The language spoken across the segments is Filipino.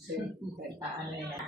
Ano yan.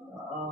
Oo.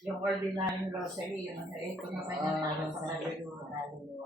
Yung ordinary grocery, ito na kanya sa kaluluwa.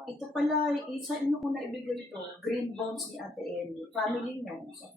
Ito pala, isa ko na ibigay ito. Green Bones ni Ate Ellie. Family niyo sa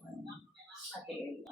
Ate Ellie.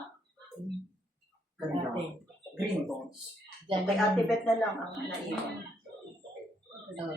Green Bones. Kay Ate Beth na lang ang naiwan.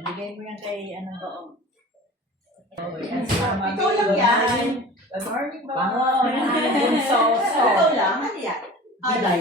Bigay mo yan kay Ikaw lang yan. Good morning, ba? Ikaw lang. Ano yan? Bilay.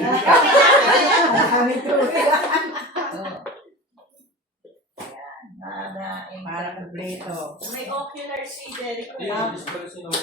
Para kompleto. May ocular si Jericho.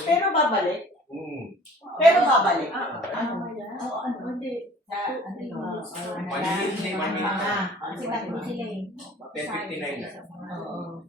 Pero babalik. Pero babalik. Ano yan? Hindi. Kasi tatlo sila eh. 10:59 na. Oo.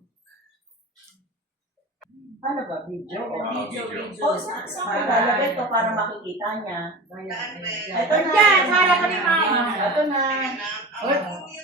Ano ba? Video? Video. O, saan ilalagay ito para makikita niya? Ito na. Yan! Harap ka ni Mama. Ito na.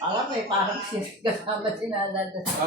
Alam mo eh, parang kasama sinalad. Oo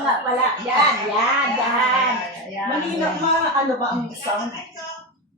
nga pala. Yan. Malinaw Malinaw ano ba ang sound?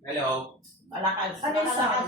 Hello. Malakas. Ano yung sound?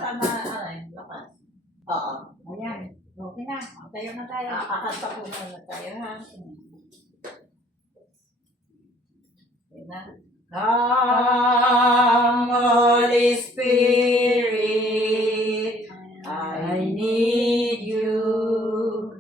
Lakas. Oo. Ayan. Okay na. Tayo na tayo. Kakanta po na tayo ha. Come, Holy Spirit, I need you.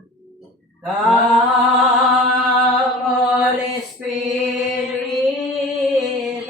Come, Holy Spirit,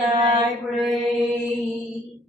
I pray.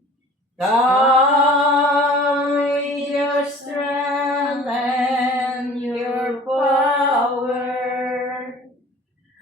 Come with your strength and your power.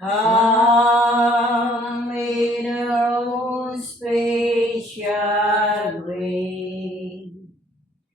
Come in your own special way.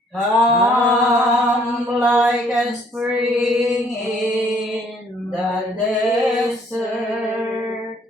Come like a spring in the desert.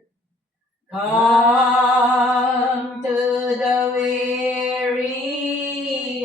Come to the weary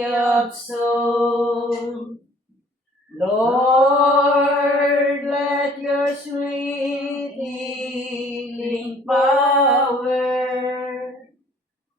of soul. Lord, let your sweet healing power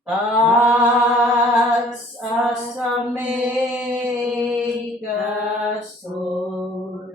touch us and make us whole.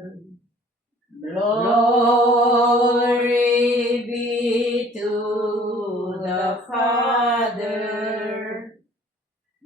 Glory be to the Father.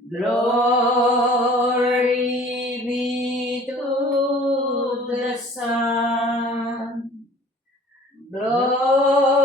Glory be to the Son.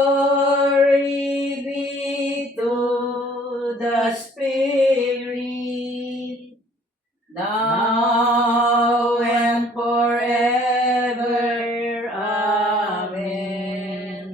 Glory be to the Spirit, now and forever. Amen.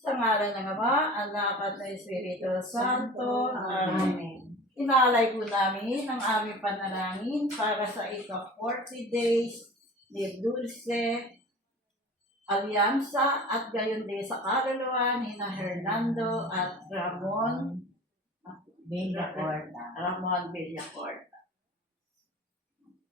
Sa ngalan ng Ama, Anak at ng Espiritu Santo. Amen. Inaalay po namin ang aming panalangin para sa ika-40 days ni Dulce Alianza at gayon din sa kaluluwa ni na Hernando at Ramon Villacorta.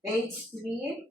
Page 3.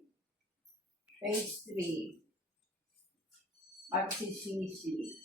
Pagsisisi.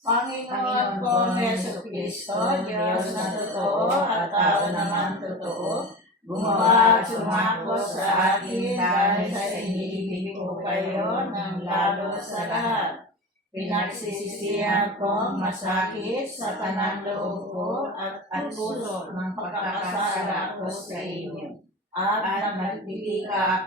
Panginoon ko, Yesu Cristo, Diyos na totoo at tao naman totoo, gumawa at sumako sa akin dahil sa inibig ko kayo ng lalo sa lahat. Pinagsisisihan kong masakit sa tanang loob ko at puso ng pagkakasala ko sa inyo. At nagpili ka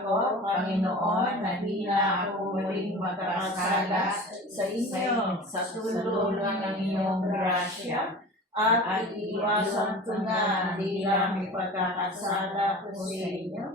ako, Panginoon, na di na ako muling magkakasala sa inyo sa tulong ng iyong grasya. At iiwasan ko na di lang may pagkakasala ko sa inyo.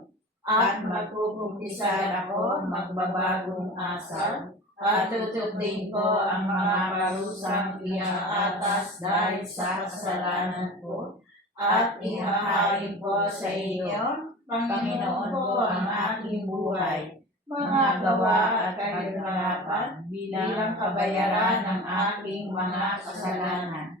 At magpupumpisan ako, magbabagong asal. At tutupin ko ang mga parusang iaatas dahil sa kasalanan ko. At ihahain ko sa inyo, Panginoon ko, ang aking buhay, mga gawa at kaganapan bilang kabayaran ng aking mga kasalanan.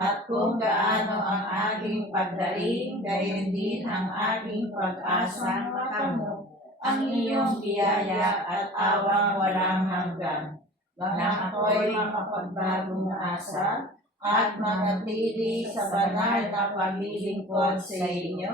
At kung gaano ang aking pagdaing, gayon din ang aking pag-asang makamo, ang iyong biyaya at awang walang hanggan. Na ako'y makapagbagong asal at manatili sa banal na paglilingkod sa inyo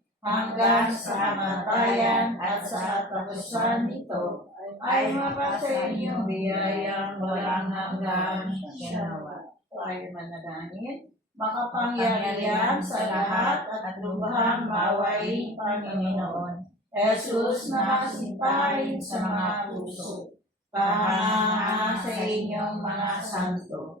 hanggang sa kamatayan at sa katapusan nito ay mapasa inyong biyayang walang hanggan siya nawa. Tayo manalangin. Makapangyarihan sa lahat at lubhang mawain Panginoon. Jesus na masipahin sa mga puso. Pahangaan sa inyong mga santo.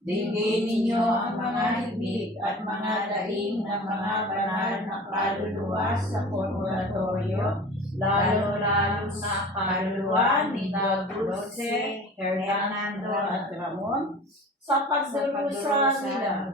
Dinggin ninyo ang mga higit at mga daing ng mga banal na kaluluwa sa purgatorio, lalo-lalo na kaluluwa ni Dulce, Hernando at Ramon, sa pagdurusa nila.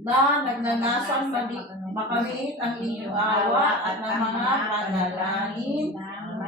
Na nagnanasang makamit ang inyong awa at ang mga panalangin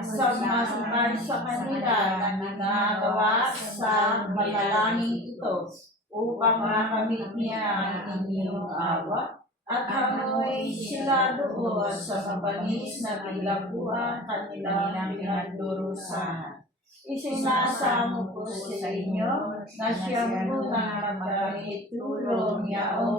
sa masipay sa kanila na ginagawa sa panalangin ito upang makamit niya ang inyong awa at hangoy sila doon sa mabanis na bilangguan kanilang pinagdurusahan. Isinasamo ko sa inyo na siyang unang magdamit tulong yaong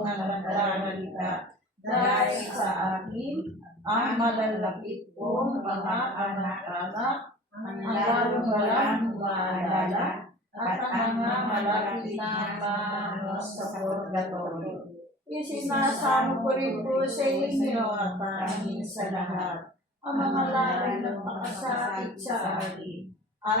nagdaralita dahil sa akin ang malalapit kong mga anak-anak, ang lalong-lalang maalala, at ang mga malapit na mga sa purgatorio. Isinasamo ko rin po sa inyo at tangin sa lahat ang mga lalong nagpakasakit sa akin. At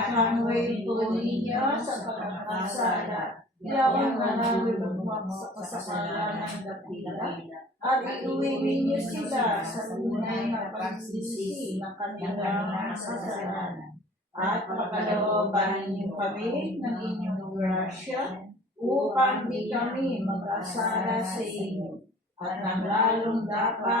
hanguin po ninyo sa pagkakasala, yaong nalulubog sa kasalanan ng dakila, at iuwi ninyo sila sa tunay na pagsisisi ng kanilang kasalanan. At pakalooban ninyo kami ng inyong grasya, upang di kami mag-asala sa inyo, at ang lalong dapat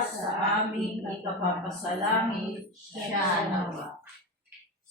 sa aming ikapapasalangit siya nawa.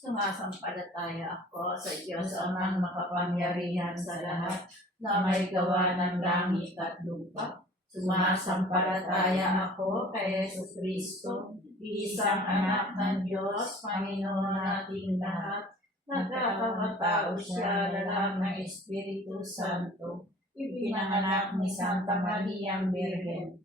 Sumasampalataya ako sa Diyos amang makapangyarihan sa lahat na may gawa ng langit at lupa. Sumasampalataya ako kay Yesu Kristo, isang anak ng Diyos, Panginoon nating lahat. Nagkakamatao siya lalang ng Espiritu Santo. Ipinanganak ni Santa Maria Birhen.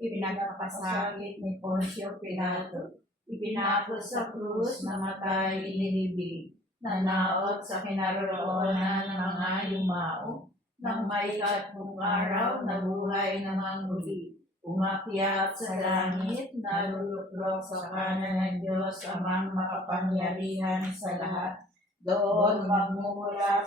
Ipinagpasakit ni Poncio Pilato. Ipinako sa krus, namatay, inilibig, nanaot sa kinaroroonan ng mga yumao, nang may ikatlong araw, nabuhay namang muli, umakyat sa langit, naluluklok sa kanan ng Diyos, amang makapangyarihan sa lahat. Doon magmumula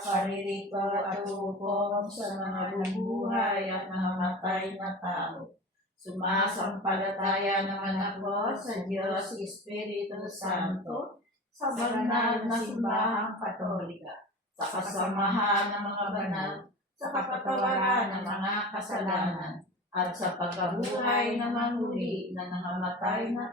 paririto at hukom sa mga bubuhay at mga matay na tao. Sumasampalataya naman ako sa Diyos Espiritu Santo, sa banal na simbahang Katolika, sa kasamahan ng mga banal, sa kapatawaran ng mga kasalanan, at sa pagkabuhay na muli na nangamatay na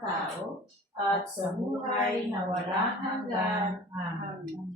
tao, at sa buhay na walang hanggan. Amen.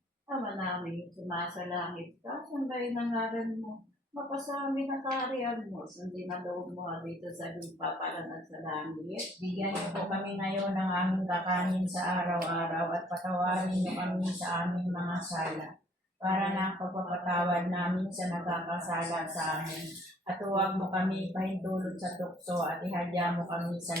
Ama namin, sumasalangit ka, sambahin ang ngalan mo. Mapasami na kaharian mo, sundin na loob mo dito sa lupa para sa langit. Bigyan niyo po kami ngayon ng aming kakanin sa araw-araw at patawarin niyo kami sa aming mga sala para na pagpapatawad namin sa nagkakasala sa amin. At huwag mo kami pahintulot sa tukso at ihadya mo kami sa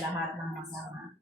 lahat ng masama.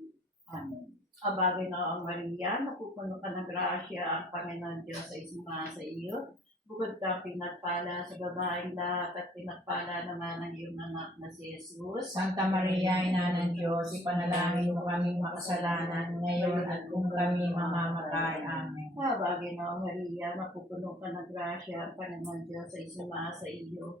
Amen. Abagay na ang Maria, napupuno ka ng grasya ang Panginoon Diyos ay sumasa iyo. Bukod ka pinagpala sa babaeng lahat at pinagpala naman ang iyong anak na si Jesus. Santa Maria, Ina ng Diyos, ipanalangin mo kaming makasalanan ngayon at kung kami mamamatay. Amen. Bagay na Maria, napupuno ka ng grasya, ang Panginoon Diyos ay sumasa iyo.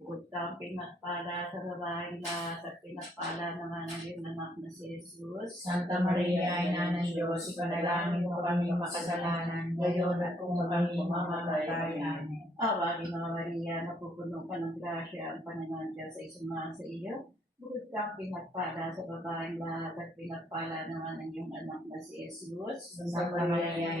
Bukod ka pinagpala sa babaeng lahat at pinagpala naman ang iyong anak na si Jesus. Santa Maria, Ina ng Diyos, ipanalangin mo kami makasalanan ngayon at kung kami mamamatay. Amen. Bagay na Maria, napupuno ka ng grasya, ang Panginoon Diyos ay sumasa iyo. Bukod ka pinagpala sa babaeng lahat at pinagpala naman ang iyong anak na si Jesus. Santa Maria,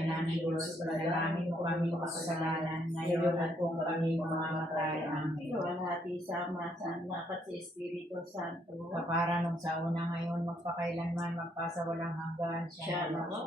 Ina ng Diyos, ipanalangin mo kami makasalanan ngayon at kung kami mamamatay. Amen. Luwalhati sa Ama, sa Anak at sa Espiritu Santo. Kapara nung sa una ngayon, magpakailanman, magpasawalang hanggan. Siya nawa.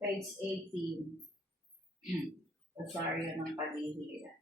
Page 18. Rosaryo ng paghihirap.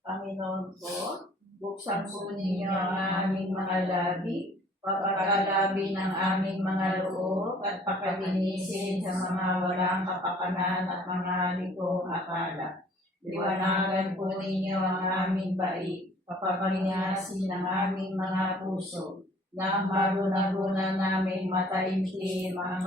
Panginoon po, buksan po ninyo ang aming mga labi, papagalabi ng aming mga loob at pakalinisin sa mga walang kapakanan at mga likong akala. Liwanagan po ninyo ang aming bait, papabanyasin ng aming mga puso, na magunagunan namin mataimtim ang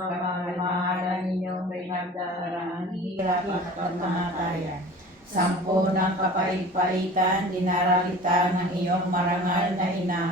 pamamahala ninyong pinagdaraan, hirap at kamatayan. Sampo ng kapait-paitan, dinaralita ng iyong marangal na ina,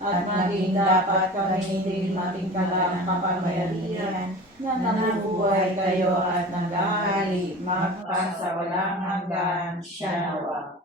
at naging dapat kami din matingkala ng kapangyarihan, na nabubuhay kayo at naghahari, magpa sa walang hanggan, siya nawa.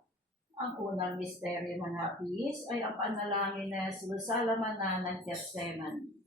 Ang unang misteryo ng hapis ay ang panalangin na Jesus sa lamanan ng Getsemani.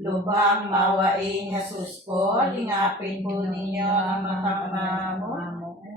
Lubhang mawain Jesus ko, lingapin po ninyo ang makamamo,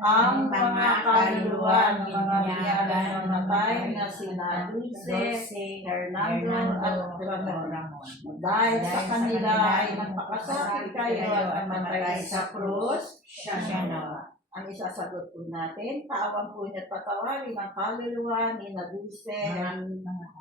ang mga kaluluwa ng mga binyagan ng matay na sina Dulce, Hernando at Ramon. Dahil sa kanila ay nagpakasakit kayo at namatay sa krus, siya nawa. Ang isasagot po natin, tawang po niya patawarin ang kaluluwa ni na Dulce,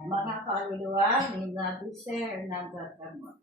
mga kaluluwa ni na Dulce, Hernando at Ramon.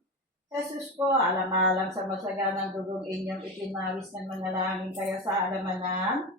Jesus po, alang-alang sa masaganang dugong inyong itinawis ng manalangin kaya sa alamanan,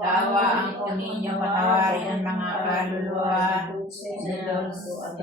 Dawaan po ninyo patawarin ang mga kaluluwa ni Dulce at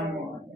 Ramon.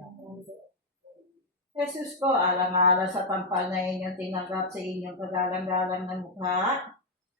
Jesus po, alang-alang sa tampal na inyong tinanggap sa inyong kagalang-galang ng mukha,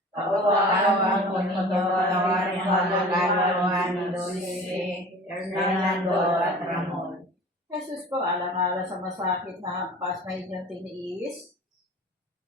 Dawaan po ninyo patawarin ang mga kaluluwa ni Dulce, Hernando at Ramon. Jesus po, alang-alang sa masakit na hampas na inyong tiniis,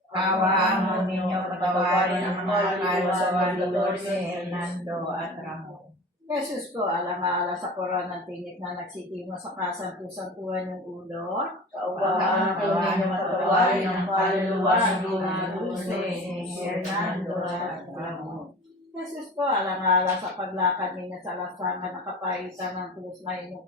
Dawaan po ninyo patawarin ang mga kaluluwa ni Dulce, Hernando at Ramon. Jesus po, alang-alang sa koron ng tinik na nagsitimo sa kasantu-santuan yung ulo, Dawaan po ninyo patawarin ang kaluluwa ni Dulce, Hernando at Ramon. Jesus po, alang-alang sa paglakad ninyo sa lasangan ng kapaitan ng krus na inyong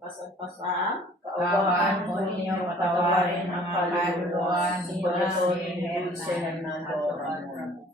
pasan-pasan, Dawaan po ninyo patawarin ang kaluluwa ni Dulce, Hernando at Ramon.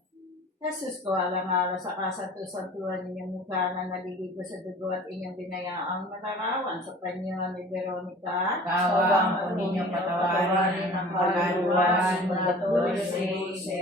Jesus po, alang-alang sa kasantu-santuan ninyong mukha na naliligo sa dugo at inyong binayaang malarawan sa panyo ni Veronica, Dawaan po ninyo patawarin ang kaluluwa ni Dulce,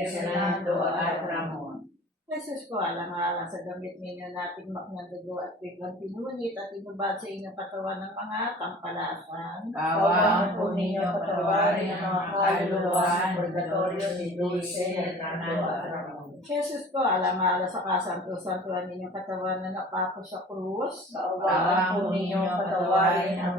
Hernando at Ramon. Jesus po, alang-alang sa gamit ninyo nating maknang dugo at biglang pinunit at inubad sa inyong katawan ng mga tampalasan, Dawaan po ninyo patawarin ang mga kaluluwa ng purgatorio ni Dulce, Hernando at Ramon. Jesus po, alang-alang sa kasantu-santuan ninyong katawan na napako sa krus, Dawaan po ninyo patawarin ang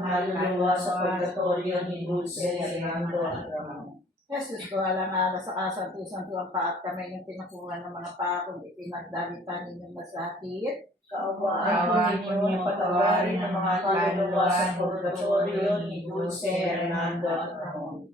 kaluluwa sa purgatorio ni Dulce, Hernando at Ramon. Jesus po, alang-alang sa kasantu-santuan pa at kami yung pinakuha ng mga pa kung ipinagdalitan ninyong masakit, Dawaan po ninyo patawarin ang mga kaluluwa sa purgatorio ni Dulce, Hernando at Ramon.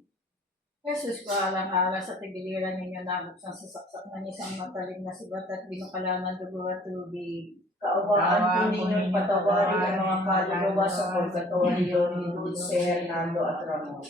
Jesus po, alang-alang sa tigiliran ninyo nabuksan sa saksak ng isang mataling na sibat at binukala ng dugo at tubig. Dawaan po ninyo patawarin ang mga kaluluwa sa purgatorio ni Dulce, Hernando at Ramon.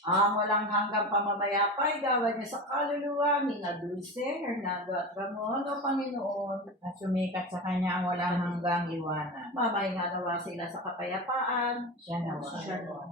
Ang walang hanggang pamamayapay, gawa niya sa kaluluwa ni na Dulce, Hernando at Ramon, o Panginoon. At sumikat sa kanya ang walang hanggang liwanag. Mamay nga nawa sila sa kapayapaan. Siya nawa.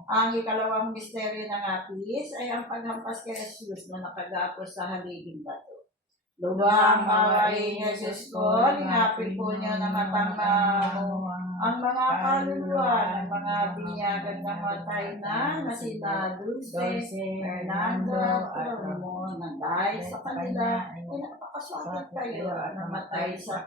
Ang ikalawang misteryo ng hapis ay ang paghampas kay Jesus na nakagapos sa haliging bato. Lubhang mawain niya Jesus ko, lingapin po niyo na matangmamo ang mga kaluluwa ng mga binyagan ng matay na sina Dulce, Hernando at Ramon, na dahil sa kanila ay napakasakit kayo at namatay sa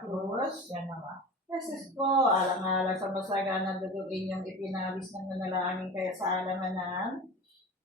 krus. Siya nawa. Jesus po, alang-alang sa masaganang dugo inyong ipinawis ng manalangin kaya sa alamanan,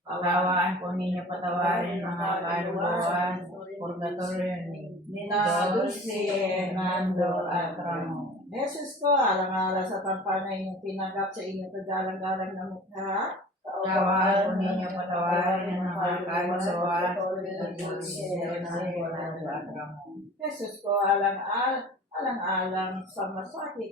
Dawaan po ninyo patawarin ang mga kaluluwa ng purgatorio ni na Dulce, Hernando at Ramon. Jesus ko, alang-alang sa tampal na inyong tinanggap sa inyong kagalang-galang na mukha, Dawaan po ninyo patawarin ang mga kaluluwa ng Dulce, Hernando at Ramon. Jesus ko, alang-alang sa masakit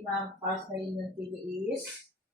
na ampas na inyong tiniis,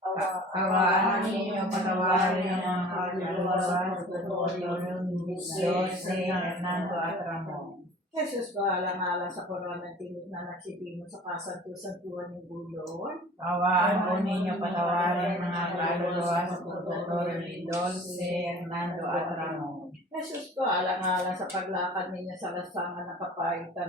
Kawaan ninyo patawarin ang kaluluwa sa purgatorio ni Jose Hernando at Ramon. Jesus ko alang-alang sa koron ng tingin na nagsipimo sa kasantusan-tuan ng bulon. Kawaan po ninyo patawarin mga kaluluwa sa purgatorio ni Dulce Hernando at Ramon. Jesus ko alang-alang sa paglakad ninyo sa lasangan na kapaitan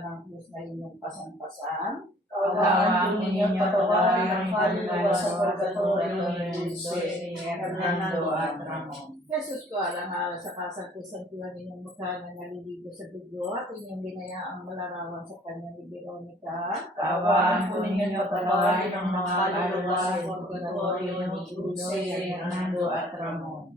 ng krus na inyong pasan-pasan. Kawaan po ninyo patawarin ang kaluluwa sa purgatorio ni Dulce Hernando at Ramon. Jesus ko alang-alang sa kasantusan-tuan ninyong mukha na naliligo sa dugo at inyong binayaang malarawan sa kanyang ni Veronica. Kawaan po ninyo patawarin ang mga kaluluwa sa purgatorio ni Dulce Hernando at Ramon.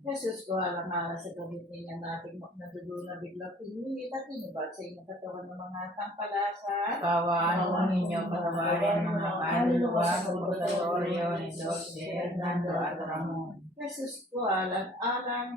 Jesus ko alang-alang sa gamit ninyo nating na dugo na biglang pinulit at inubad sa inyong katawan ng mga tampalasan. Kawaan po ninyo patawarin ang mga kaluluwa sa purgatorio ni Dulce Hernando at Ramon. Jesus ko alang-alang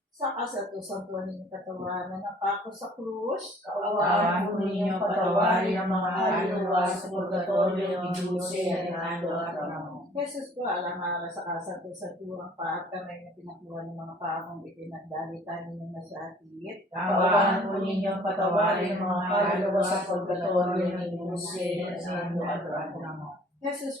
sa kasatusan-tuan ninyong katawan na napako sa krus. Kawaan po ninyo patawarin ang mga kaluluwa sa purgatorio ni Dulce Hernando at Ramon. Jesus ko alang-alang sa kasatusan-tuan pa at kamay na pinakuha ng mga paakong itinagdalitan ninyong nasakit. Kawaan po ninyo patawarin ang mga kaluluwa sa purgatorio ni Dulce Hernando at Ramon. Jesus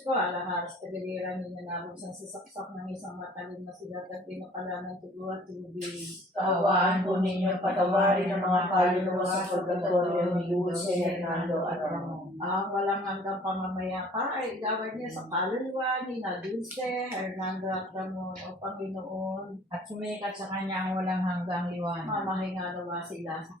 ko alang-alang sa tagaliran ninyo nabuksan sa saksak ng isang matalim na silat at pinakala ng tugo at tubig. Kawaan po ninyo patawarin ang mga kaluluwa sa purgatorio ni Dulce Hernando at Ramon. Ang walang hanggang pamamayapa ay gawad niya sa kaluluwa ni na Dulce, Hernando at Ramon o Panginoon. At sumikat sa kanya ang walang hanggang liwanag. Mamahinga nawa sila sa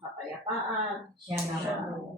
kapayapaan. Siya naman.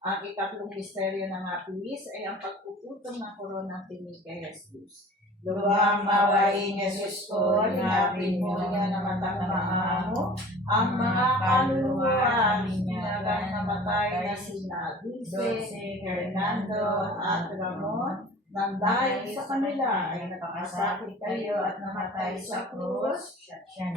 Ang ikatlong misteryo ng apis ay ang pagpuputong ng koronang tinig kay Jesus. Lubang mawaing Jesus ko, inapin mo niya na matang maamo, ang mga kaluluwa niya na namatay na sina Dulce, Hernando at Ramon, nang dahil sa kanila ay nakakasakit kayo at namatay sa krus. Siya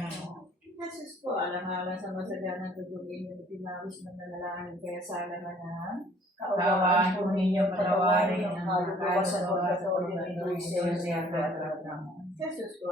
naman. Jesus ko, alang-alang sa masaganang tugugin yung pinawis ng nanalangin kaya sa alanganan. Kawaan po ninyo patawarin ang mga kaluluwa sa purgatorio ni Dulce Hernando at Ramon. Jesus ko,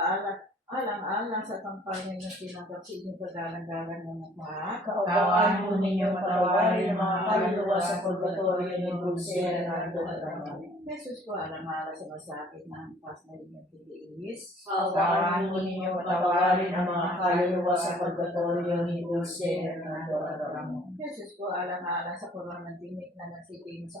alang-alang sa kampanya ng tinanggap sa inyong pagalang-galang ng mukha. Kawaan po ninyo patawarin ang mga kaluluwa sa purgatorio ni Dulce Hernando at Ramon. Jesus ko, alang-alang sa masakit na angkas na inyong titiis. Kawaan po ninyo patawarin ang mga kaluluwa sa purgatorio ni Dulce Hernando at Ramon. Jesus ko, alang-alang sa koronang tinik na nagsipin sa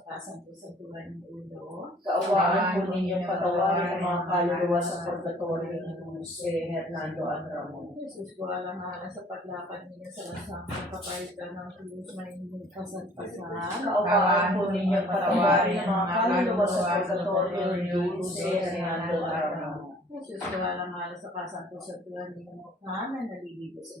kasantusan-tuan ng ulo. Kawaan po ninyo patawarin ang mga kaluluwa sa purgatorio ni Dulce Hernando at Ramon. Jesus ko, alang-alang sa paglakad niya sa lasang kapapalitan ng krus na inyong kasantasan. Kawaan po ninyo patawarin ang mga kaluluwa sa purgatorio ni Dulce Hernando at Ramon. Jesus ko, alang-alang sa kasantusan-tuan ninyong mukha na naliligo sa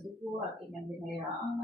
dugo at inyong binayaang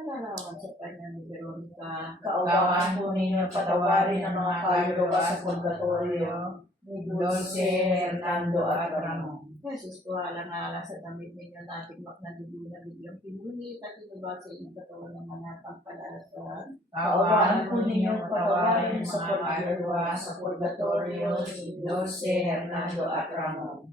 nalalawan sa kanya ni Veronica. Kawaan po ninyo patawarin ang mga kaluluwa sa purgatorio ni Dulce Hernando at Ramon. Jesus ko, alang-alang sa damit ninyo nating maknadugo na biglang pinunit at inubad sa inyong katawan ng mga pampalalasan. Kawaan po ninyo patawarin sa kaluluwa sa purgatorio ni Dulce Hernando at Ramon.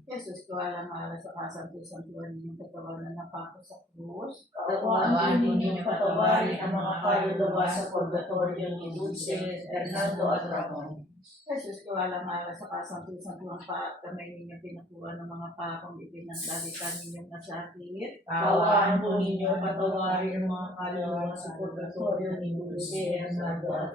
Jesus ko, alang-alang sa kasantusan-tuan ninyong katawan na napako sa krus. Kawaan po ninyo patawarin ang mga kaluluwa sa purgatorio ni Dulce Hernando at Ramon. Jesus ko, alang-alang sa kasantusan-tuan pa at kamay ninyong pinakuha ng mga pakong ipinagdalitan ninyong nasakit. Kawaan po ninyo patawarin ang mga kaluluwa sa purgatorio ni Dulce Hernando at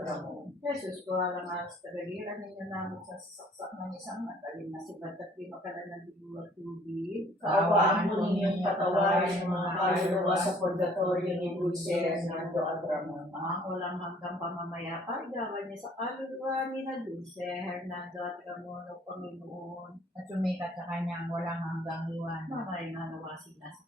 Ramon. Jesus ko, alang-alang sa tagaliran ninyo namot sa sasaksak ng isang matalim na sibat at pinakalan ng dugo at tubig. Kawaan po ninyo patawarin ang mga kaluluwa sa purgatorio ni Dulce Hernando at Ramon. Ang walang hanggang pamamayapa, igawan niya sa kaluluwa ni na Dulce, Hernando at Ramon o Panginoon. At sumikat sa kanya ang walang hanggang liwanag. Mamay nawa sila sa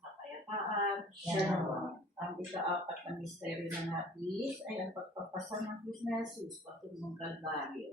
kapayapaan. Siya naman. Ang ika-apat na misteryo ng hapis ay ang pagpapasa ng Diyos na Jesus patungong Kalbaryo.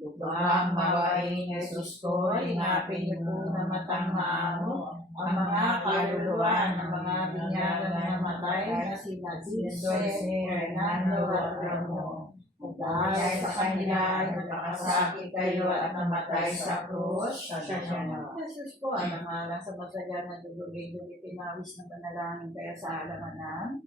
Lubang mawaing Jesus ko, inapin niyo po na matang maamo ang mga kaluluwa ng mga binyagan na namatay na sina Dulce, Hernando at Ramon. Dahil sa kanila ay nagkakasakit kayo at namatay sa krus, Jesus ko, alang-alang sa masagana dugugin yung ipinawis ng manalangin kaya sa alamanan.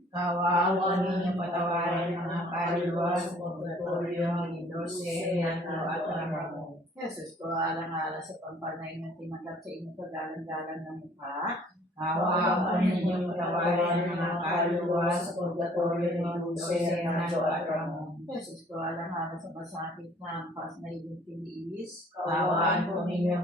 Kawawa ninyo patawarin mga kaluluwa sa purgatorio ni Dulce, Hernando at Ramon. Jesus ko, alang-alang sa pampanay ng tinanggap sa inyong pagalang-galang ng mukha. Kawawa ninyo patawarin mga kaluluwa sa purgatorio ni Dulce, Hernando at Ramon. Jesus ko, alang-alang sa masakit na ampas na inyong tiniis. Kawaan po ninyo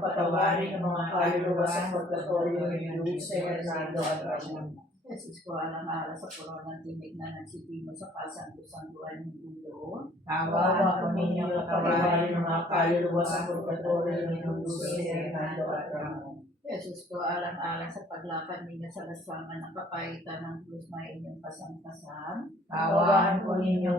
patawarin ang mga kaluluwa sa purgatorio ni Dulce, Hernando at Ramon. Jesus ko, alang-alang sa koronang tinig na nagsipimo sa kasanto-santuan ng ulo. Kawawa po ninyo patawarin ang mga kaluluwa sa purgatorio ni Dulce, Hernando at Ramon. Jesus ko, alang-alang sa paglakad ninyo sa lasangan ng kapaitan ng krus na inyong kasantasan. Kawaan po ninyo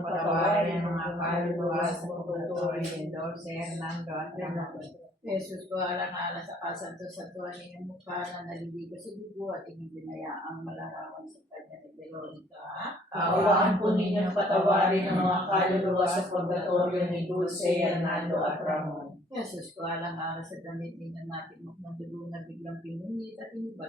patawarin ang mga kaluluwa sa purgatorio ni Dulce, Hernando at Ramon. Jesus ko, alang-alang sa kasanto-santuan ninyong mukha na naliligo sa dugo at inyong binayaang malarawan sa kanya ni Veronica. Kawaan po ninyo patawarin ang mga kaluluwa sa purgatorio ni Dulce, Hernando at Ramon. Jesus ko, alang-alang sa damit ninyo natin ng dugo na biglang pinunit at inibad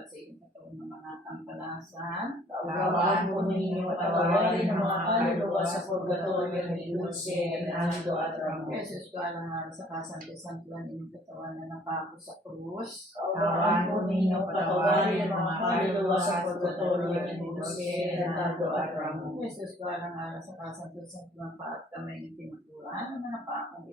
sa inyong katawan ng mga kampalasan. Kawaan po ninyo patawarin ang mga kaluluwa sa purgatorio ni Dulce, Hernando at Ramon. Jesus ko, alang-alang sa kasanto-santuan inyong katawan na napako sa krus. Kawaan po ninyo patawarin ang mga kaluluwa sa purgatorio ni Dulce, Hernando at Ramon. Jesus ko, alang-alang sa kasanto-santuan pa at kamay ng tinuturan na napakong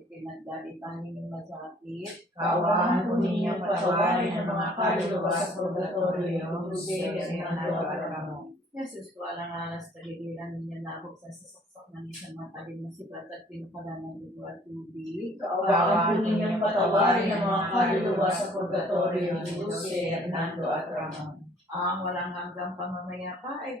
ipinagdalitan ninyong masakit. Kawaan po ninyo patawarin ang mga kaluluwa sa purgatorio ni Dulce, Hernando at Ramon. Jesus ko, alang-alang sa taligiran ninyo nabuksan sa saksak ng isang matalim na sibat at pinukalan ng dugo at tubig. Kawaan po ninyo patawarin ang mga kaluluwa sa purgatorio ni Dulce, Hernando at Ramon. Ang walang hanggang pamamayapa ay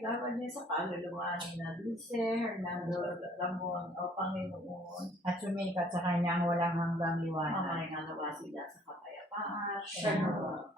gawad niya sa kaluluwa ni na Dulce, Hernando at Ramon, o Panginoon. At sumikat sa kanyang walang hanggang liwanag. Mamay nga nawa sila sa kapayapaan.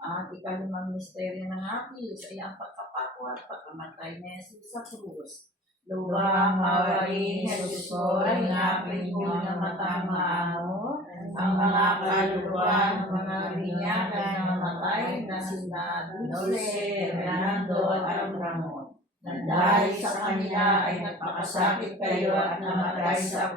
Ang ikalimang misteryo ng hapis ay ang pagkapako at pagkamatay ni Jesus sa krus. Lubang mawaring Jesus ko ay napin ko na matamamo ang mga kaluluwa ng mga binyagan na mamatay na sina Dulce, Hernando at Ramon. Dahil sa kanila ay nagpakasakit kayo at namatay sa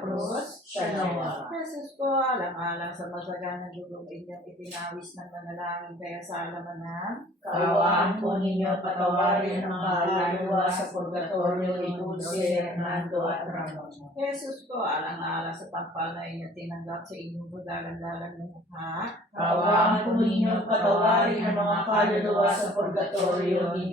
krus, Jesus ko, alang-alang sa masaganang dugong inyong ipinawis ng manalangin kaya sa alamanan. Kawaan po ninyo patawarin ang mga kaluluwa sa purgatorio ni Dulce, Hernando at Ramon. Jesus ko, alang-alang sa tampal na inyong tinanggap sa inyong bagalang-galang ng mukha. Kawaan po ninyo patawarin ang mga kaluluwa sa purgatorio ni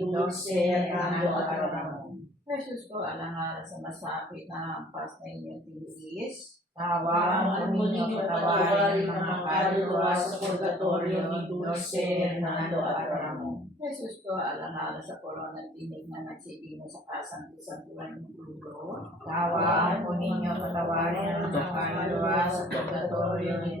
Dulce, Hernando at Ramon. Jesus ko, alang-alang sa masakit na hampas na inyong tiniis. Kawaan po ninyo patawarin ang mga kaluluwa sa purgatorio ni Dulce, Hernando at Ramon. Jesus ko, alang-alang sa koronang tinig na nagsipimo sa kasanto-santuan ng ulo. Kawaan po ninyo patawarin ang mga kaluluwa sa purgatorio ni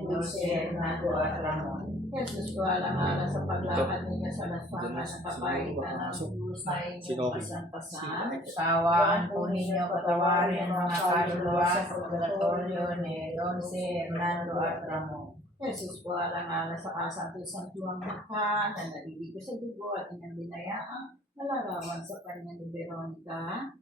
Dulce, Hernando at Ramon. Jesus ko, alang-alang sa paglakad ninyo sa lasangan ng kapaitan ng krus na inyong kasantasan. Kawaan po ninyo patawarin ang mga kaluluwa sa purgatorio ni Dulce, Hernando at Ramon. Jesus ko, alang-alang sa kasanto-santuang mukha na naliligo sa dugo at inyong binayaang malarawan sa kanya ni Veronica.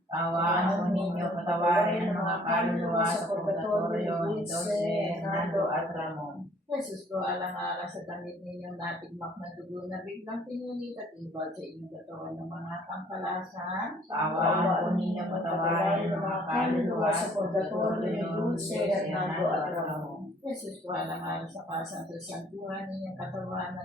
Kawaan po ninyo patawarin ang mga kaluluwa sa purgatorio ni Dulce, Hernando at Ramon. Jesus ko, alang-alang sa damit ninyong natigmak na dugo na biglang pinunit at inibal sa inyong katawan ng mga kampalasan. Kawaan po ninyo patawarin ang mga kaluluwa sa purgatorio ni Dulce, Hernando at Ramon. Jesus ko, alang-alang sa kasanto-santuan ninyong katawan na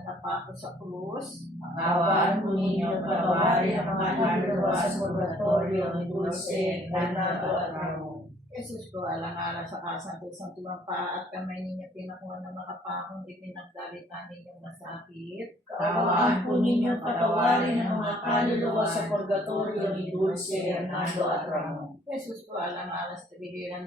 napako sa krus. Kawaan po ninyo patawarin ang mga kaluluwa sa purgatorio ni Dulce, Hernando at Ramon. Jesus ko, alang-alang sa kasanto-santuan pa at kamay ninyo pinakuha ng mga pakong ipinagdalitan ninyong masakit. Kawaan po ninyo patawarin ang mga kaluluwa sa purgatorio ni Dulce, Hernando at Ramon. Jesus ko, alang-alang sa tagiliran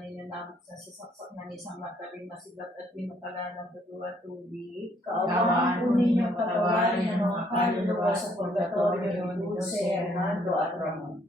ninyo nabuksan sa saksak ng isang matalim na sigat at pinukala ng dugo at tubig. Kawaan po ninyo patawarin ang mga kaluluwa sa purgatorio ni Dulce, Hernando at Ramon.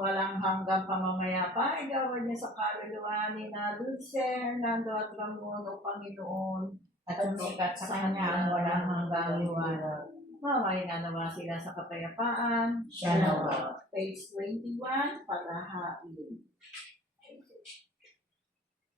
walang hanggang pamamayapa, igawan niya sa kaluluwa ni na Dulce, Hernando at Ramon, O Panginoon, at sumikat sa kanya ang walang hanggang liwanag. Maway na naman sila sa kapayapaan. Siya nawa. Page 21, palahain.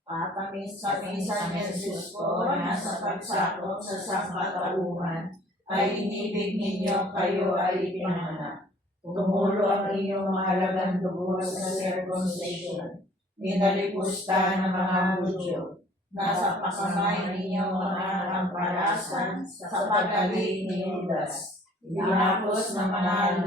Patamis-tamisa ni Jesus ko na sa pagsakop sa sangkatauhan ay inibig ninyo kayo ay ipinanganak. Tumulo ang inyong mahalagang dugo sa circumcision. Minalipusta ng mga Hudyo. Nasa pasamay ninyong mga kampalasan sa pag-alig ni Judas. Dinapos ng mga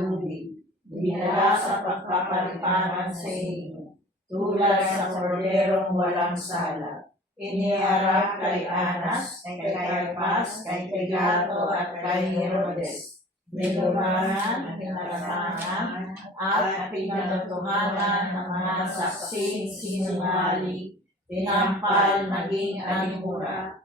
lubi. Dinala sa pagpapaliparan sa inyo. Tulad sa korderong walang sala. Iniharap kay Anas, kay Caiaphas, kay Pilato at kay Herodes. Binurangan, pinalatangan, at pinalutuhanan ng mga saksing sinungaling. Tinampal naging alimura,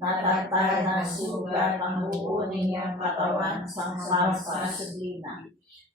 natatag na sugat ang buo ninyang katawan sa sublina.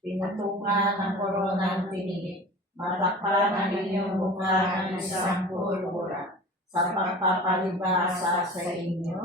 Pinutungan ng koronang tinig, matakpan ang inyong mukha ng isang pulbura. Sa pagpapalibasa sa inyo,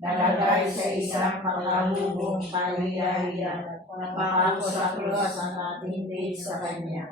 nalagay sa isang pakalubong kaliyayan, napako sa krus ang ating date sa kanya.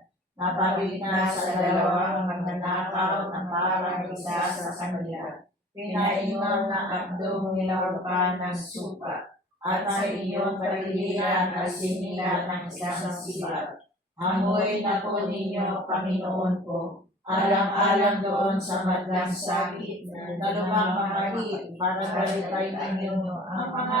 Napabigna sa dalawang magnanakaw na parang isa sa kanila. Pinainom na abdong nilawakan ng suka, at sa iyong kalilian ay sinilat ng isang sibat. Amoy na po ninyo, Panginoon ko, alang-alang doon sa madlang sakit na lumamamalit para balitain ninyo ang mga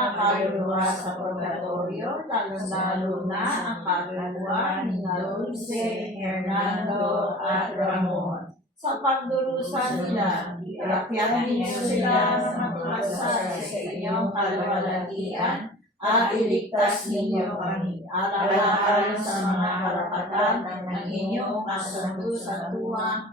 kaluluwa sa purgatorio, lalo na ang kaluluwa ni Dulce, Hernando at Ramon. Sa pagdurusa nila, ilapyan ninyo sila sa magpasay sa inyong kaluwalhatian at iligtas ninyo kami, alang-alang sa mga karapatan ng inyong kasantu-santuang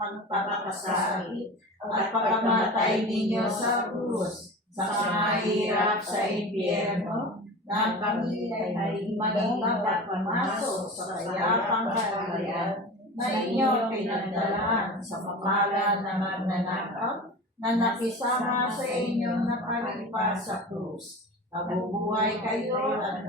pagpapakasakit at pagkamatay ninyo sa krus, sa mahirap sa impyerno, na kami ay maging dapat pumasok sa kayapang kaharian na inyo pinagdalaan sa pamalan na magnanakaw na nakisama sa inyong napalipas sa krus. Nabubuhay kayo at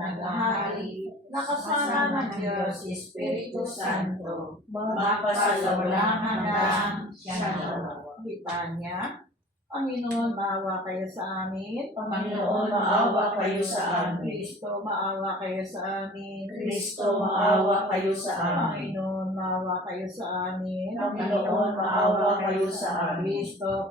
naghahari, nakasama ng Diyos, Espiritu Santo, mapasawalang hanggang siya nawa. Litanya, Panginoon, maawa kayo sa amin. Panginoon, maawa kayo sa amin. Kristo, maawa kayo sa amin. Kristo, maawa kayo sa amin. Panginoon, maawa kayo sa amin. Panginoon, maawa kayo sa amin. Kristo,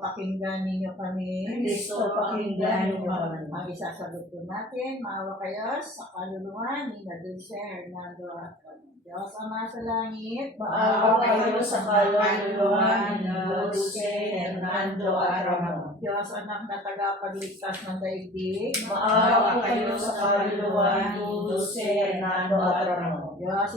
pakinggan ninyo kami. Kristo, pakinggan niyo kami. Ang isasagot po natin, maawa kayo sa kaluluwa ni Dulce, Hernando at Ramon. Diyos Ama sa langit, Maawa kayo sa kaluluwa ni Dulce, Hernando at Ramon. Diyos Anak na tagapagligtas ng daigdig, Maawa kayo sa kaluluwa ni Dulce, Hernando at Ramon. Diyos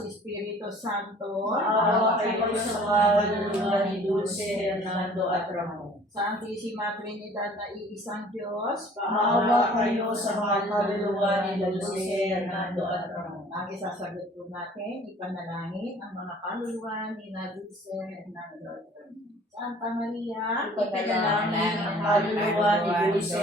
Espiritu Santo, Maawa kayo sa kaluluwa ni Dulce, Hernando at Ramon. Santissima Trinidad na iisang Diyos, Maawa kayo sa kaluluwa ni Dulce, Hernando at Ramon. ang isasagot po natin, ipanalangin ang mga kaluluwa ni Dulce, Hernando at Ramon. Santa Maria, Ipanalangin ang kaluluwa ni Dulce,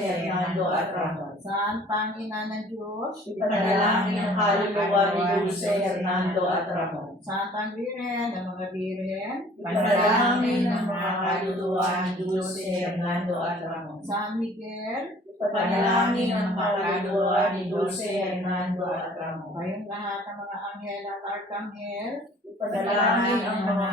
Hernando at Ramon. Santang Ina ng Diyos, Ipanalangin ang kaluluwa ni Dulce, Hernando at Ramon. Santang Birhen, ang mga Birhen, Ipanalangin ang mga kaluluwa ni Dulce, Hernando at Ramon. San Miguel, Ipanalangin ang kaluluwa ni Dulce, Hernando at Ramon. kayong lahat ng mga anghel at arkanghel, Ipanalangin ang mga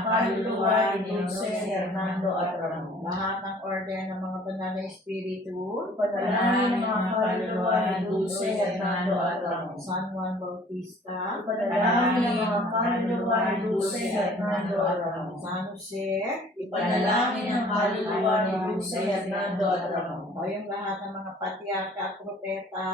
kaluluwa ni Dulce, Hernando at Ramon. lahat ng orden ng mga banal na espiritu, Ipanalangin ang mga kaluluwa ni Dulce, Hernando at Ramon. San Juan Bautista, Ipanalangin ang mga kaluluwa ni Dulce, Hernando at Ramon. San Jose, Ipanalangin ang kaluluwa ni Dulce, Hernando at Ramon. kayong lahat ng mga patriarka at propeta,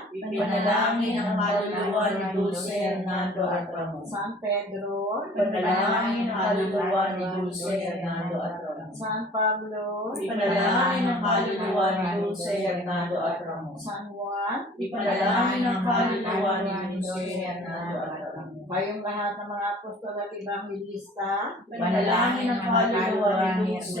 Ipanalangin ang kaluluwa ni Dulce, Hernando at Ramon. San Pedro, Ipanalangin ang kaluluwa ni Dulce, Hernando at Ramon. San Pablo, Ipanalangin ang kaluluwa ni Dulce, Hernando at Ramon. San Juan, Ipanalangin ang kaluluwa ni Dulce, Hernando at Ramon. Kayong lahat ng mga apostol at evangelista, Panalangin ng kaluluwa ni Dulce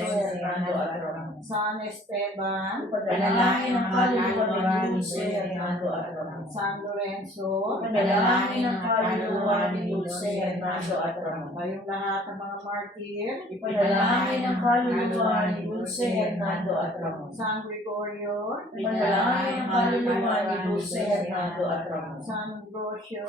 Hernando Atron. San Esteban, Panalangin ng kaluluwa ni Dulce Hernando Atron. San Lorenzo, Panalangin ng kaluluwa ni Dulce Hernando Atron. kayong lahat ng mga martir, Panalangin ng kaluluwa ni Dulce Hernando Atron. San Gregorio, Panalangin ng kaluluwa ni Dulce Hernando Atron. San Ambrosio,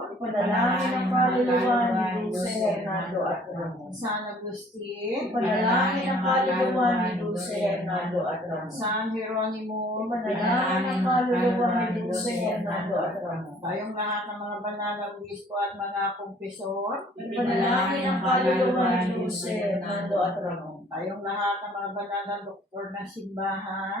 Panalangin ng kaluluwa ni Dulce Hernando Atron. San Agustin, Panalangin ng kaluluwa ni Dulce Hernando Atron. San Jeronimo, Panalangin ng kaluluwa ni Dulce Hernando Atron. kayong lahat ng mga banal na obispo at mga kumpisor, Panalangin ng kaluluwa ni Dulce Hernando Atron. kayong lahat ng mga banal na doktor ng simbahan,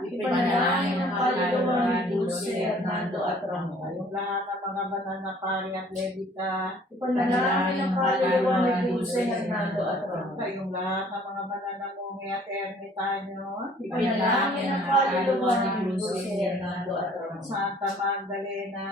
Panalangin ng kaluluwa ni Dulce Hernando Atron. kayong lahat ng mga banal na pari at levita, Panalangin ng kaluluwa ni Dulce Hernando Atron. kayong lahat ng mga banal na mumi at ermitanyo, Panalangin ng kaluluwa ni Dulce Hernando Atron. Santa Magdalena,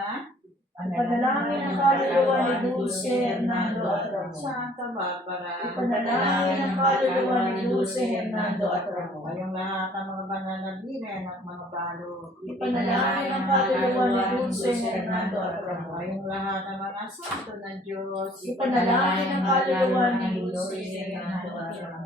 Panalangin ng kaluluwa ni Dulce Hernando Atron. Santa Barbara, Panalangin ng kaluluwa ni Dulce Hernando Atron. kayong lahat ng mga banal na biren at mga balo, Panalangin ng kaluluwa ni Dulce Hernando Atron. kayong lahat ng mga santo ng Diyos, Panalangin ng kaluluwa ni Dulce Hernando Atron.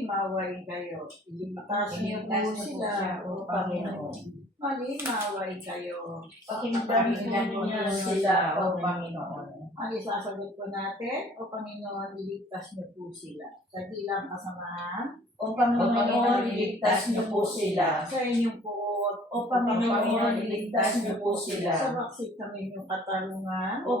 maway kayo, iligtas niyo po sila, O Panginoon. Maway kayo. Pakinggan niyo sila, O Panginoon. Ang isasagot po natin, O Panginoon, iligtas niyo po sila. Sa dilang kasamaan, O Panginoon, iligtas niyo po sila. sa inyong puot, O Panginoon, iligtas niyo po sila. sa baksit kami inyong katarungan, O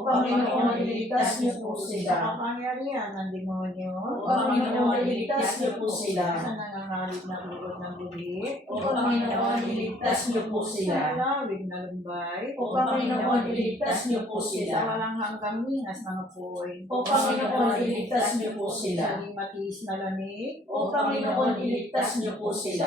Panginoon, iligtas niyo po sa sila. kapangyarihan ng demonyo, O Panginoon, iligtas niyo po sila. sa nangangalit na ulot ng bulit, O Panginoon, iligtas niyo po sa sila. malawig na lumbay, O Panginoon, iligtas niyo po sa sila. walang hanggang mingas ng apoy, O Panginoon, iligtas niyo po sa sila. di matiis na lamig, O Panginoon, iligtas niyo po sa sila.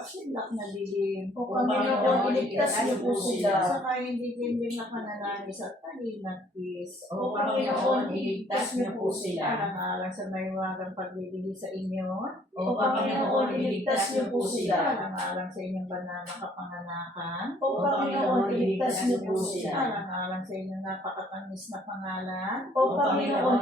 sindak na dilim, O Panginoon, iligtas niyo po sila. sa kaindi din na pananangis at talinagpis, O Panginoon, iligtas niyo po sila. alang-alang sa maywagang paglilihi sa inyo, O Panginoon, iligtas niyo po sila. alang-alang sa inyong banal na kapanganakan, O Panginoon, iligtas niyo po sila. alang-alang sa inyong napakatamis na pangalan, O Panginoon,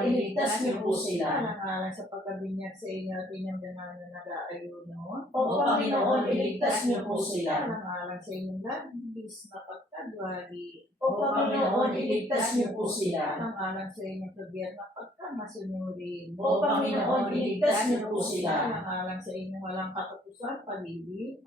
iligtas niyo po sila. alang-alang sa pagkabinyag sa inyo at inyong banal na nag-aayuno, O Panginoon, iligtas niyo po sila. alang-alang sa inyong labis na pagkadwali, O Panginoon, iligtas niyo po sila. alang-alang sa inyong kabiyak na pagkamasunurin, O Panginoon, iligtas niyo po sila. alang-alang sa inyong walang katapusan pag-ibig,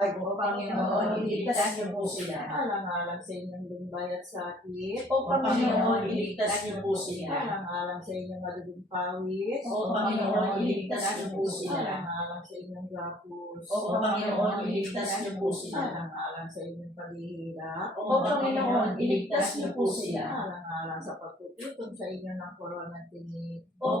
O Panginoon, iligtas niyo po sila. alang-alang sa inyong lumbay at sakit, O Panginoon, iligtas niyo po sila. alang-alang sa inyong malugong pawis, O Panginoon, iligtas niyo po sila. alang-alang sa inyong gapos, O Panginoon, iligtas niyo po sila. alang-alang sa inyong paghihirap, O Panginoon, iligtas niyo po sila. alang-alang sa pagtututom sa inyo ng koronang tinik, O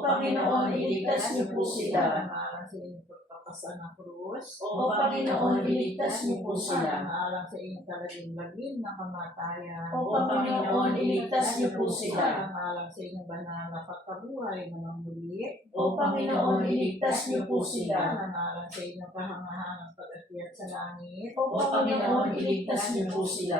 Panginoon, iligtas niyo po sila. alang-alang sa inyong pagpapasa ng krus, O Panginoon, iligtas niyo po sila. alang-alang sa inyong talagim-lagim na kamatayan, O Panginoon, iligtas niyo po sila. alang-alang sa inyong banal na pagkabuhay na muli, O Panginoon, iligtas niyo po sila. alang-alang sa inyong kahangahangang pag-akyat sa langit, O Panginoon, iligtas niyo po sila.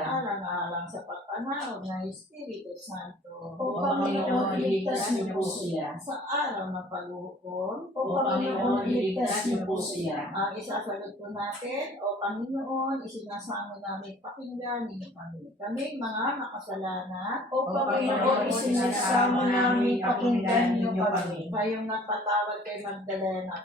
alang-alang sa pagpanahon ng Espiritu Santo, O Panginoon, iligtas niyo po sila. sa araw ng paghuhukom, O Panginoon, iligtas niyo po sila. ang isasagot po natin, O Panginoon, isinasamo namin pakinggan ninyo kami. Kami mga makasalanan, O Panginoon, isinasamo namin pakinggan niyo kami. kayong nagpatawad kay Magdalena at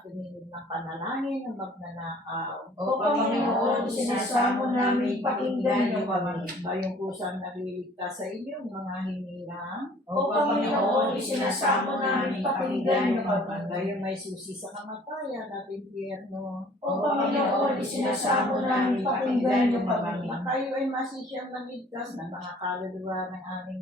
tuminib ng panalangin ng magnanakaw. O Panginoon, isinasamo namin pakinggan niyo kami. Kayong kusang naliligtas sa inyong mga hinirang, O Panginoon, isinasamo namin pakinggan niyo kami. kayong may susi sa kamatayan at impyerno, O Panginoon, isinasamo namin pakinggan niyo kami. na kayo ay masisiyang nagligtas ng mga kaluluwa ng aming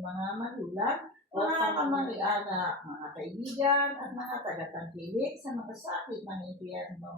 mga magulang, mga kamag-anak, mga kaibigan, at mga tagatangkilik sa mga sakit ng impyerno.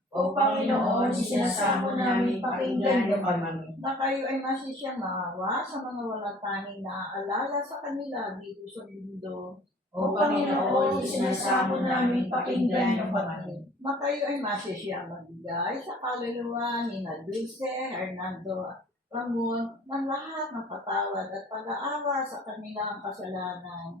O Panginoon, isinasamo namin pakinggan niyo kami. Na kayo ay masisyang maawa sa mga walang tanging naaalala sa kanila dito sa mundo. O Panginoon, isinasamo namin pakinggan niyo kami. Na kayo ay masisyang magbigay sa kaluluwa ni Dulce, Hernando, Ramon, ng lahat ng patawad at pag-aawa sa kanilang kasalanan.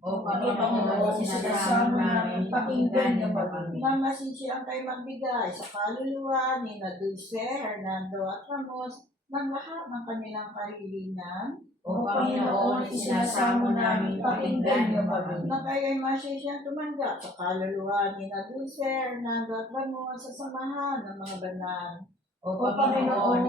O Panginoon, isinasamo namin pakinggan niyo kami. Na masisiyang kayo magbigay sa kaluluwa ni Dulce, Hernando at Ramos ng lahat ng kanilang kahilingan. O Panginoon, isinasamo namin pakinggan niyo kami. Na kayo ay masisiyang tumanggap sa kaluluwa ni Dulce, Hernando at Ramos sa samahan ng mga banal. O Panginoon,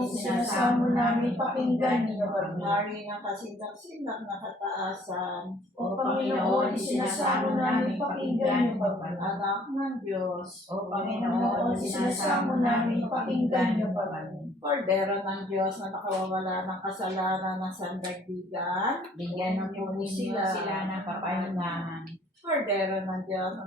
isinasamo namin pakinggan niyo kami. Hari ng kasindak-sindak na kataasan. O Panginoon, isinasamo namin pakinggan niyo kami. Anak ng Diyos. O Panginoon, isinasamo namin pakinggan niyo kami. Kordero ng Diyos na nakawawala ng kasalanan ng sandaigdigan. Bigyan ng po ninyo sila ng kapahingahan. Kordero ng Diyos na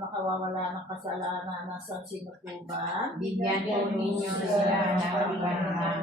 nakawawala ng kasalanan ng sansinutuban. Bigyan po ninyo sila ng kapahingahan.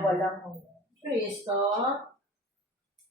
Kristo,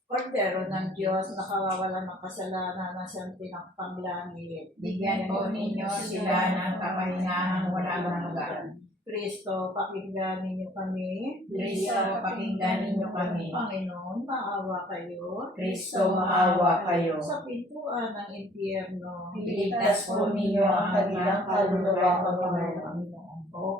Kordero ng Diyos na nakawawala ng kasalanan ng santinakpanglangit. Bigyan po ninyo sila ng kapahingahan walang hanggan. Kristo, pakinggan ninyo kami. Kristo, pakinggan ninyo kami. Panginoon, maawa kayo. Kristo, maawa kayo. Sa pintuan ng impyerno. Iligtas po ninyo ang kanilang kaluluwa, Panginoon. O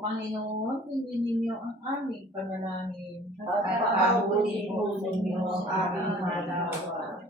Panginoon, hindi ninyo ang aming panalangin. At paabuti po ninyo ang aming mananawa.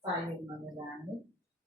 Tayong manalangin.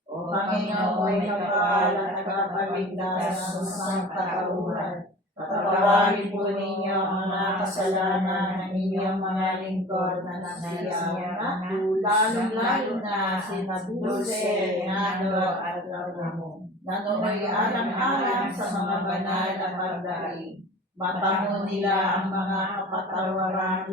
O Panginoon, may kapal at tagapagligtas sa isang katauhan. Patawarin po ninyo ang mga kasalanan ng inyong mga lingkod na nasiyaw na, lalong-lalo na si Dulce, Hernando at Ramon. Na nooy alang-alang sa mga banal na pagdaing. Matamo nila ang mga kapatawaran,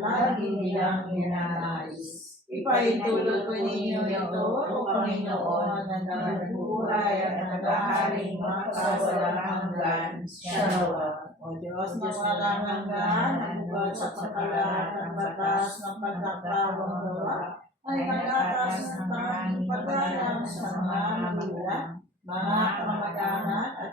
lagi nilang ninanais. Ipaitulog po ninyo ito, O Panginoon, na nagbubuhay at nag-aaring makasawalang hanggan. Siya nawa. O Diyos na walang hanggan, nagbubuhat sa pagkalahat ng batas ng pagkakawang gawa, ay nag-atas ng tanging paggalang sa mga magulang, mga kamag-anak at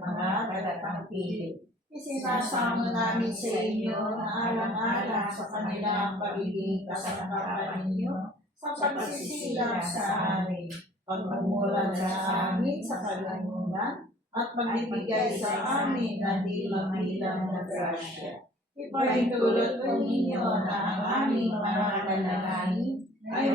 mga tagatangkilik. Isinasamo namin sa inyo na alang-alang sa kanilang pagiging kasangkapan ninyo sa pagsisilang sa amin, pagmumulan sa amin sa kalimutan, at magbibigay sa amin na di mabilang na grasya. Ipaintulot po ninyo na ang aming mga nanalangin ay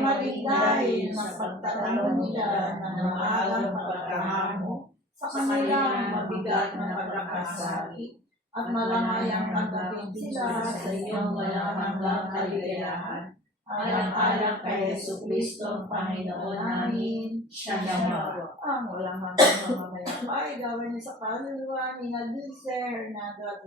maligdahin sa pagtatanong nila ng maagang pagkahamo sa kanilang mabigat na pagkakasakit, at malanghayang tanggapin sila sa iyong walang hanggang kaligayahan. Alang-alang kay Jesucristo, Panginoon namin, siya naman. Ang walang hanggang mamayapa ay gawin niyo sa kaluluwa ni Dulce, Hernando at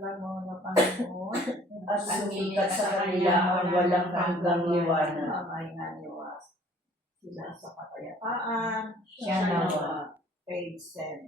Ramon na Panginoon. At sumikat sa kanila ang walang hanggang liwanag. Amay na liwas. Sila sa kapayapaan, Siya nawa. Page 7.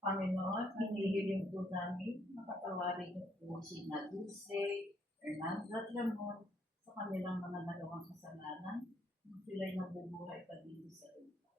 Panginoon, hinihiling po namin, makatawarin niyo po si Dulce, Hernando at Ramon sa kanilang mga nagawang kasalanan nung sila'y nabubuhay pa dito sa lupa.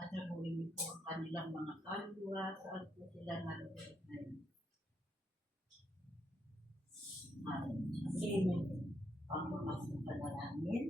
At nabuhin niyo po ang kanilang mga kaluluwa saan po sila nalulit ngayon. Amen. Pangbukas ng panalangin.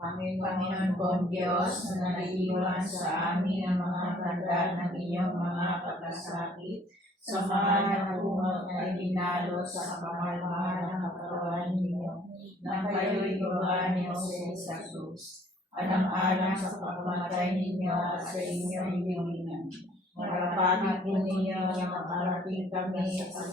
Panginoon kong Diyos na naiiwan sa amin ang mga tanda ng inyong mga pagkasakit, sa mga nakumot na ibinalo sa kamahal-mahal na katawan ninyo, na kayo'y gawa ni Jose sa krus. Alang-alang sa pagpamatay ninyo at sa inyong hilingan. Marapagin po ninyo na makarating kami sa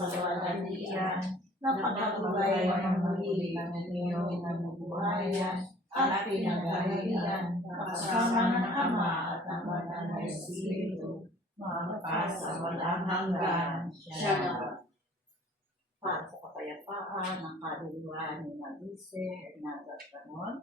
kaluwalhatian, na pagkatulay ng muli ng inyong nabubuhayan at pinaghahian, kasama ng Ama at ng Banal na Espiritu, magpas sa walang hanggan. Siya nawa. Para sa kapayapaan ng kaluluwa ni Dulce, Hernando at Ramon,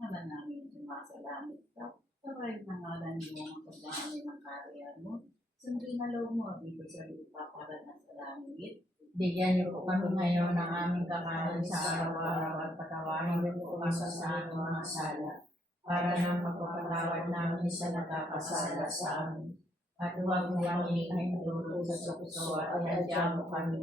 naman namin sumasalamit ka. Sabay nangalan niyo ang pagdaan ng karya mo. Sundin na loob mo dito sa lupa para nasa langit. Bigyan niyo po kami ngayon ng aming kakanin sa araw-araw at patawarin niyo po kami sa aming mga sala para ng pagpapatawad namin sa nagkakasala sa amin. At huwag mo kami ipahinulo sa puso at ihadya mo kami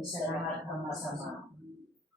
sa lahat ng masama.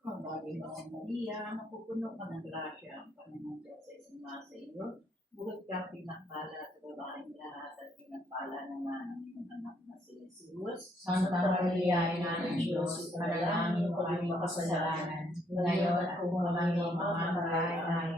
Ang bagay mo, Maria, napupuno ka ng grasya, ang Panginoon Diyos ay sumasa iyo. Bukod ka pinagpala sa babaeng lahat at pinagpala naman ang iyong anak na si Jesus. Santa Maria, Ina ng Diyos, panalangin mo kami makasalanan, ngayon at kung kami mamamatay.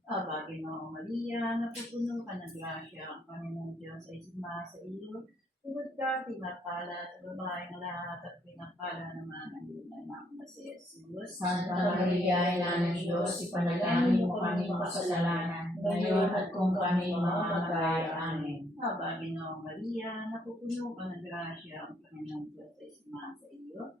Bagay mo, Maria, napupuno ka ng grasya, ang Panginoon Diyos ay sumasa iyo. Bukod ka pinagpala sa babaeng lahat at pinagpala naman ang iyong anak na si Jesus. Santa Maria, Ina ng Diyos, ipanalangin mo kami makasalanan, ngayon at kung kami mamamatay. Amen. Bagay mo, Maria, napupuno ka ng grasya, ang Panginoon Diyos ay sumasa iyo.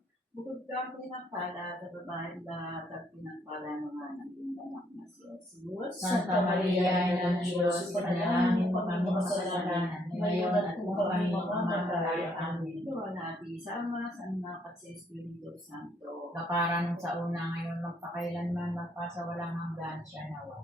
Bukod ka pinagpala sa babaeng lahat at pinagpala naman ang iyong anak na si Jesus. Santa Maria, Ina ng Diyos, ipanalangin mo kami makasalanan, ngayon at kung kami mamamatay. Amen. Wala di sa Ama, sa Anak at sa Espiritu Santo. Kaparan sa una ngayon magpakailanman magpasawalang hanggan siya nawa.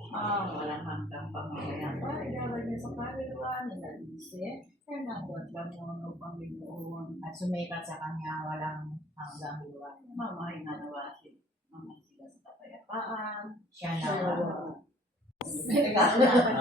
Walang hanggang pangangayapa, ilawan niya sa kaluluwa ni Nalise, kaya nagod ka mo ng Panginoon. At sumikat sa kanya walang hanggang luwan. Mamahay na nawasin, mamay sila sa kapayapaan. Siya nawa.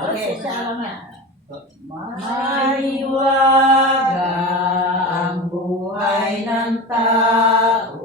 Okay, siya na. Maiwaga ang buhay ng tao.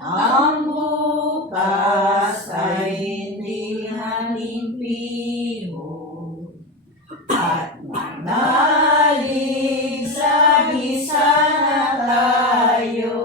Ang bukas ay hindi halimpimo at manalig sa isa na tayo.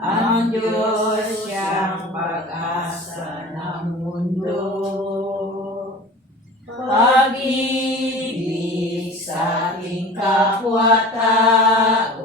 Ang Diyos siyang pag-asa ng mundo. Pag-ibig sa ating kapwa-tao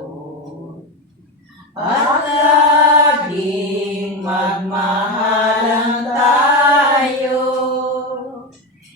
at laging magmahalan tayo.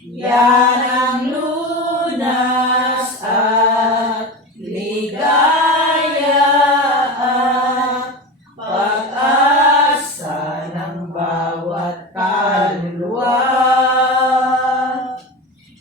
Yan ang lunas at ligaya at pag-asa ng bawat kaluluwa.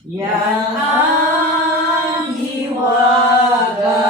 Yan ang hiwaga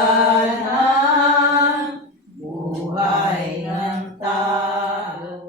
ng buhay ng tao.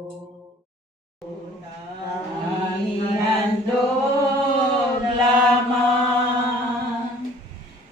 Tanging handog lamang,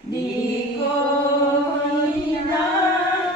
di ko hinais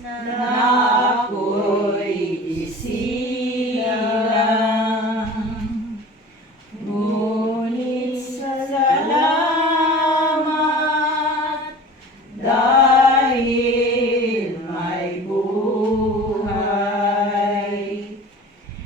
na ako'y isilang. Ngunit salamat dahil may buhay.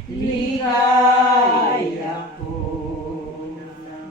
Ligaya ko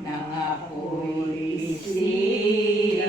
nang ako'y isilang.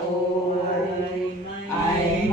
Pagkataon ay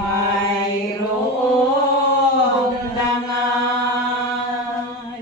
mayroong dangal.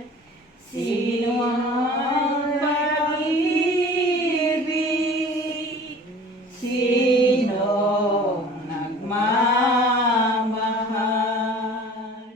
Sino ang pag-ibig? Sinong nagmamahal?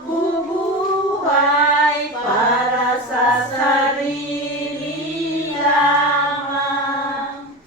Nabubuhay para sa sarili lamang.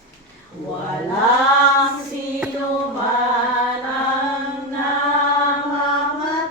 Walang sino man ang namamatay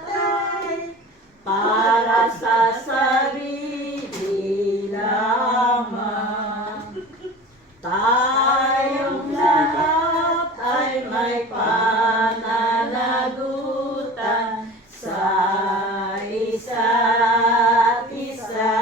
para sa sarili lamang. Tayong lahat ay may pananagutan sa isa't isa.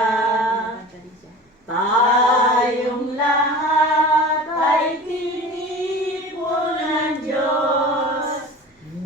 Tayong lahat ay tinipon ng Diyos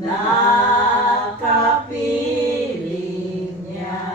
na kapiling niya.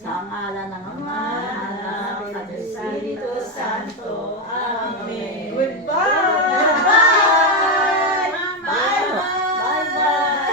Sa ngalan ng Ama, Anak, at Espiritu Santo. Amen. Goodbye! Bye! Bye! Bye!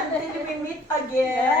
Until we meet again.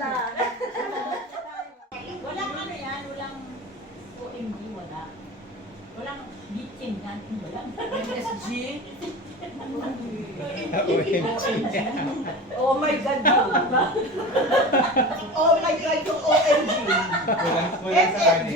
lang. Walang ano yan, walang OMG, wala. Walang bitchin yan, walang MSG. Oh my God, oh my God, yung OMG. SFG.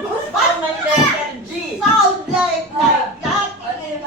Basta may letter G. Sound like that. Sound like.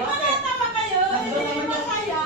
Bakit naman kayo? Hindi masaya.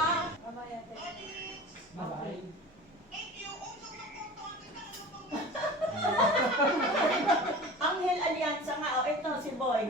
Anghel Alianza nga. O, ito si Boy.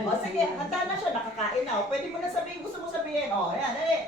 O, sige. Handa na siya. Nakakain na. O, pwede mo na sabihin. Gusto mo sabihin. O, ayan. Dali.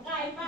Kain pa.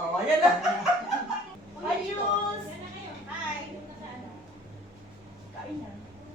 O, ayan na. Hi, Jules. Hi. Kain na.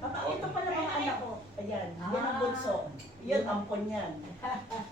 Ito pala mga anak ko. Ayan. Yan ang bunso. Yan, ampon yan.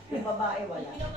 Yung babae wala. Yung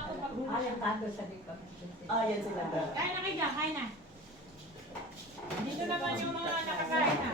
kando sa likod. Yan sila. Kain na kayo dyan, kain na. Dito naman yung mga nakakain na.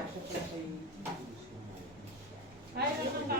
Kain na naman ka.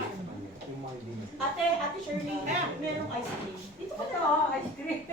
Ate Shirley, merong ice cream. Dito ka na. Ice cream.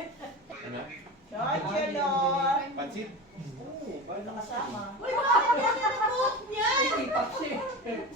Ano? Charot! Pansit? Parang nakasama. Uy, bakit yan ang buhok niya?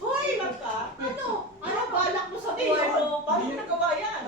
Hoy, magka. Ano balak mo sa buhay mo? Paano mo nagawa yan?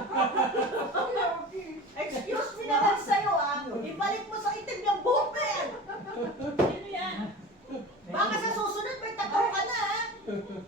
Excuse me naman sa'yo ibalik mo sa itim yung buhok mo yan. Sino yan? Baka sa susunod may takaw ka na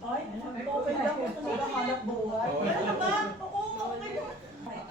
Ay, okay lang mo ito naghahanap buhay. Ano ba? Oo, okay lang.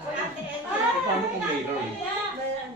Ate Ellie. Paano kung mayroon?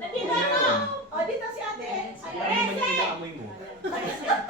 Nandito ako. Dito si ate. Paano naman yung inaamoy mo? Present!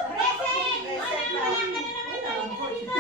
Wala ka na naman. Halika na dito.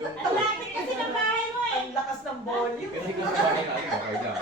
Ang lapit kasi ng bahay mo Ang lakas ng volume. Kasi kung sa bahay natin, okay lang.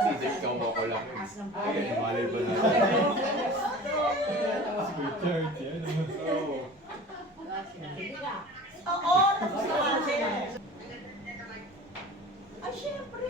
Scissors ka mo ko lang. Ayan, malay ba na? Oo, tapos na ate. Ay, syempre.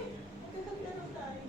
Magaganda lang tayo.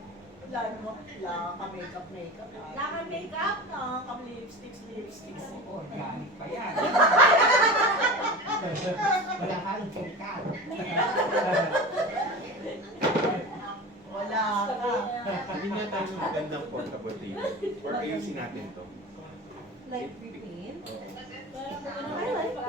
Wala mo. Wala ka makeup. Wala ka makeup. Wala ka lipsticks. Organic pa yan. Wala kang chemical. Wala ka. Hindi nga tayo ng magandang portable table. Or ayusin natin to. Like repeat. I like it.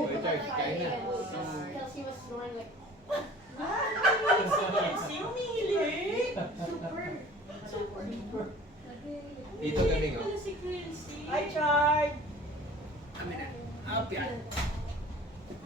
Okay, Charles, kain na. Kelsey was snoring like, Si umihilig. super. Dito kami nga. Si Quincy. Hi, Chard. Kami na. Up yan.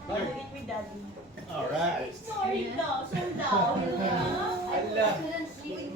Eat with daddy. Alright. Sorry daw. Ala. Couldn't sleep.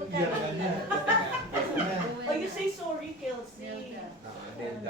Oh, you say sorry, Kelsey.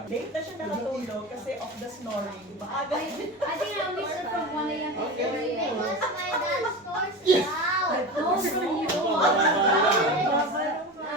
Late na siya nakatulog kasi of the snoring. Maaga. I think I missed it from 1 a.m. to 4 a.m. Because my dad snores loud. Oh, for you.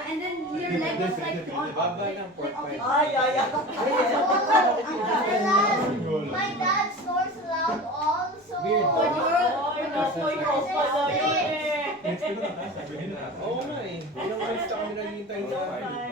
And then your leg was like on. Baba ng pork pie. Ay. My dad snores loud also. Weird. Oo nga eh. Ilang months ka kami naghihintay sa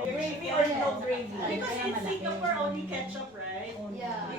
Gravy or no gravy? Because in Singapore, only ketchup, right? Yeah.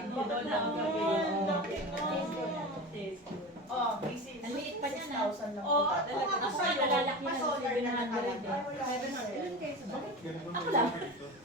Oh, this is Ang liit pa niya na. 6,000 lang. Oo, talaga. Ako Ako nalalaki na pa-solder na lang talaga. Ako lang.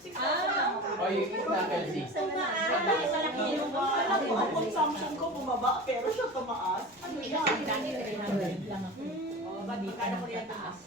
6,000 lang. Oh, yung isla, Kelsey. Malaki yung alam ko, ang consumption ko bumaba, pero siya tumaas. Ano yan? Lang ako. Ba't magkano ko yan taas?